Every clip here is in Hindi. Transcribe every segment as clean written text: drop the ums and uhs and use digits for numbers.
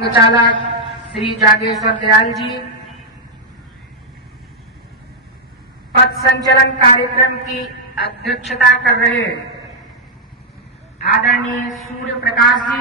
संचालक श्री जागेश्वर दयाल जी, पथ संचलन कार्यक्रम की अध्यक्षता कर रहे आदरणीय सूर्य प्रकाश जी,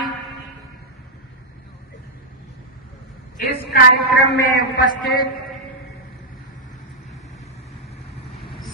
इस कार्यक्रम में उपस्थित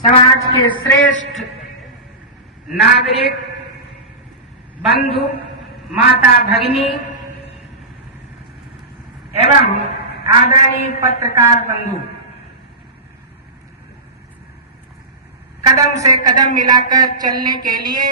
समाज के श्रेष्ठ नागरिक बंधु, माता भगिनी एवं आदरणीय पत्रकार बंधु, कदम से कदम मिलाकर चलने के लिए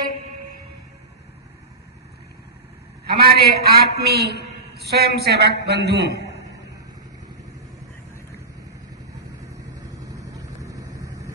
हमारे आत्मीय स्वयंसेवक बंधुओं,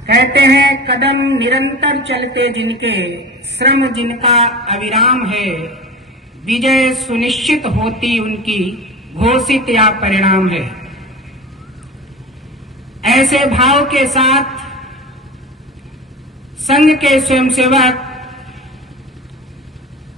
कहते हैं कदम निरंतर चलते जिनके, श्रम जिनका अविराम है, विजय सुनिश्चित होती उनकी, घोषित या परिणाम है। ऐसे भाव के साथ संघ के स्वयंसेवक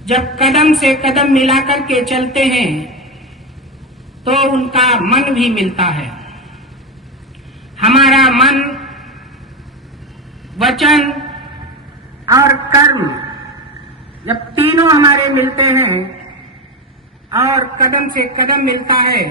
जब कदम से कदम मिलाकर के चलते हैं तो उनका मन भी मिलता है। हमारा मन, वचन और कर्म जब तीनों हमारे मिलते हैं और कदम से कदम मिलता है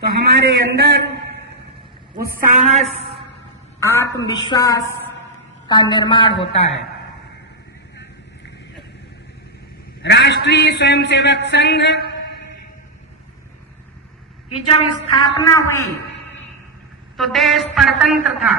तो हमारे अंदर उस साहस, आत्मविश्वास का निर्माण होता है। राष्ट्रीय स्वयंसेवक संघ की जब स्थापना हुई तो देश परतंत्र था।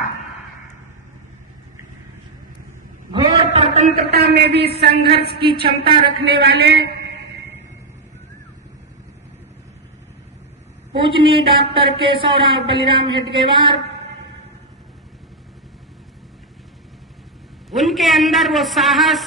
घोर परतंत्रता में भी संघर्ष की क्षमता रखने वाले पूजनीय डॉक्टर केशवराव बलिराम हेडगेवार, उनके अंदर वो साहस,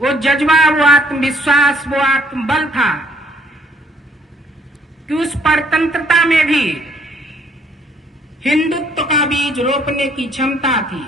वो जज्बा, वो आत्मविश्वास, वो आत्मबल था कि उस परतंत्रता में भी हिंदुत्व का बीज रोपने की क्षमता थी।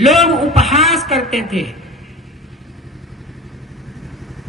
लोग उपहास करते थे।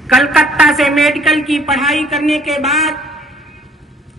कलकत्ता से मेडिकल की पढ़ाई करने के बाद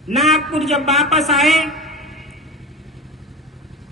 नागपुर जब वापस आए,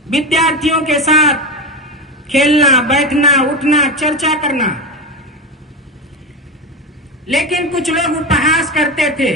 विद्यार्थियों के साथ खेलना, बैठना, उठना, चर्चा करना, लेकिन कुछ लोग उपहास करते थे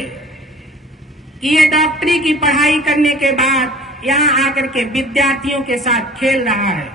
कि ये डॉक्टरी की पढ़ाई करने के बाद यहां आकर के विद्यार्थियों के साथ खेल रहा है।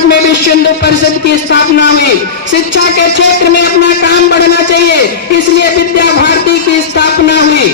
में विश्व हिंदू परिषद की स्थापना हुई। शिक्षा के क्षेत्र में अपना काम बढ़ना चाहिए, इसलिए विद्या भारती की स्थापना हुई।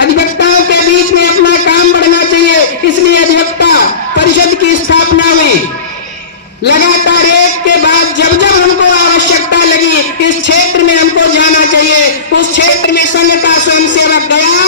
अधिवक्ताओं के बीच में अपना काम बढ़ना चाहिए, इसलिए अधिवक्ता परिषद की स्थापना हुई। लगातार एक के बाद जब जब हमको आवश्यकता लगी इस क्षेत्र में हमको जाना चाहिए, उस क्षेत्र में संघ का स्वयंसेवक गया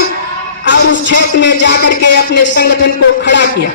और उस क्षेत्र में जाकर के अपने संगठन को खड़ा किया।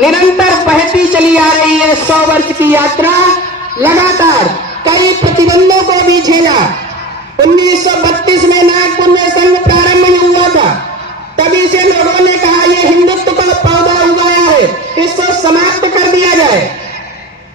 निरंतर बहती चली आ रही है 100 वर्ष की यात्रा। लगातार कई प्रतिबंधों को भी झेला। 1932 में नागपुर में संघ प्रारंभ हुआ था। तभी से लोगों ने कहा यह हिंदुत्व का पौधा उगाया है, इसको समाप्त कर दिया जाए।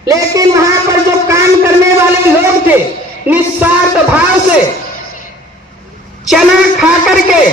लेकिन वहां पर जो काम करने वाले लोग थे, निस्वार्थ भाव से चना खा करके,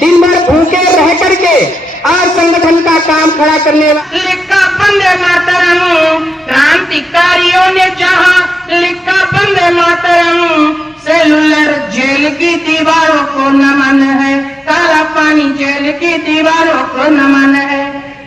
दिन भर भूखे रह करके और संगठन का काम खड़ा करने वाले, लिखा वंदे मातरम, क्रांतिकारियों ने चाहा लिखा वंदे मातरम। सेलुलर जेल की दीवारों को नमन है, काला पानी जेल की दीवारों को नमन है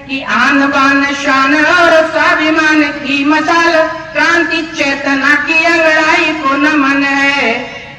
कि आन बान शान और स्वाभिमान की मशाल, क्रांति चेतना की अंगड़ाई को नमन है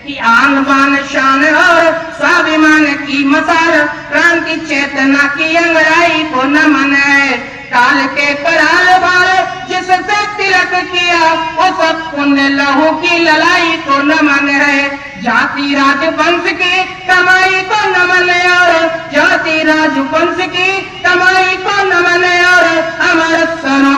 कि आन बान शान और स्वाभिमान की मशाल, क्रांति चेतना की अंगड़ाई को नमन है। काल के कराल बार जिससे तिलक किया वो सब पुण्य लहू की ललाई को नमन है। जाति राजवंश की कमाई को नमन है और जाति राजवंश की कमाई को नमन है और अमर सरों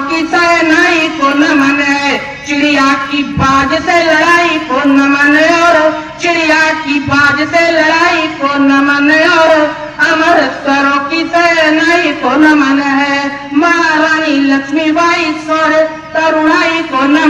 की सेनाई को नमन है। चिड़िया की बाज से लड़ाई को नमन है और चिड़िया की बाज से लड़ाई को नमन है और अमर सरों की सेनाई को नमन है। महारानी लक्ष्मीबाई स्वर तरुणाई को नमन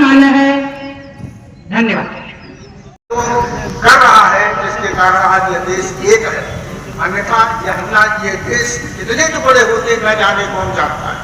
देश कितने टुकड़े होते न जाने कौन जानता है।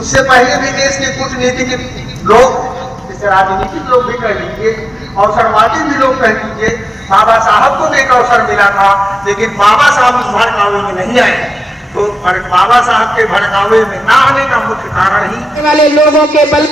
उससे पहले भी देश के कूटनीतिक लोग, जैसे राजनीतिक लोग भी कह लीजिए, अवसरवादी भी लोग कह लीजिए, बाबा साहब को भी एक अवसर मिला था, लेकिन बाबा साहब उस भड़कावे में नहीं आए। तो बाबा साहब के भड़कावे में ना आने का मुख्य कारण ही वाले लोगों के बल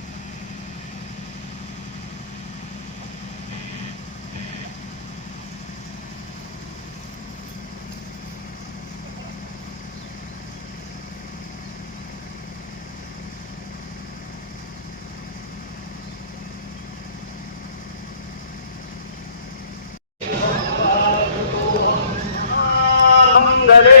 मंगले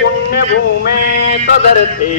पुण्यभूमे तदर्थे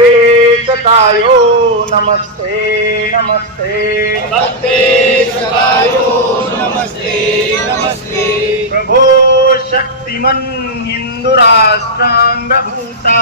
पतत्वेशकायो नमस्ते नमस्ते प्रभो शक्तिमन् हिन्दुराष्ट्राङ्गभूता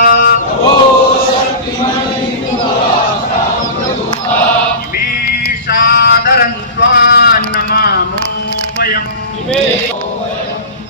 इमेषादरं त्वां नमामो वयम्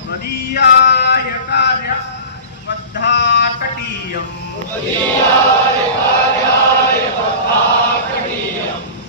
त्वदीयाय कार्यबद्धाकटीयम्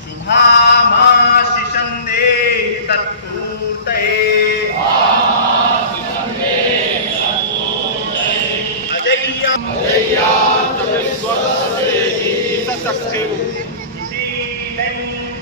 शुभामाशिषं देहि तत्पूर्तये अजय्यं शीलं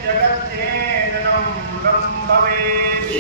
जगच्चेदनं भवेत्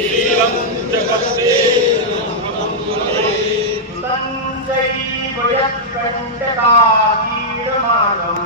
संजयी वयत्कण्टकाकीर्णमार्गम्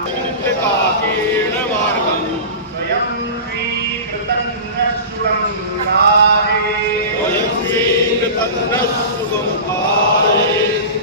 स्वयं श्रीकृतन्नशुभं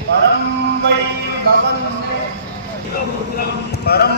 परं वै भवन्ते परं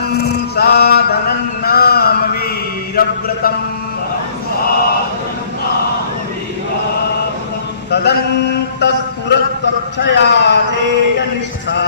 साधनं नाम वीरव्रतम् तदन्तःपुरत्वक्षया धेयनिष्ठा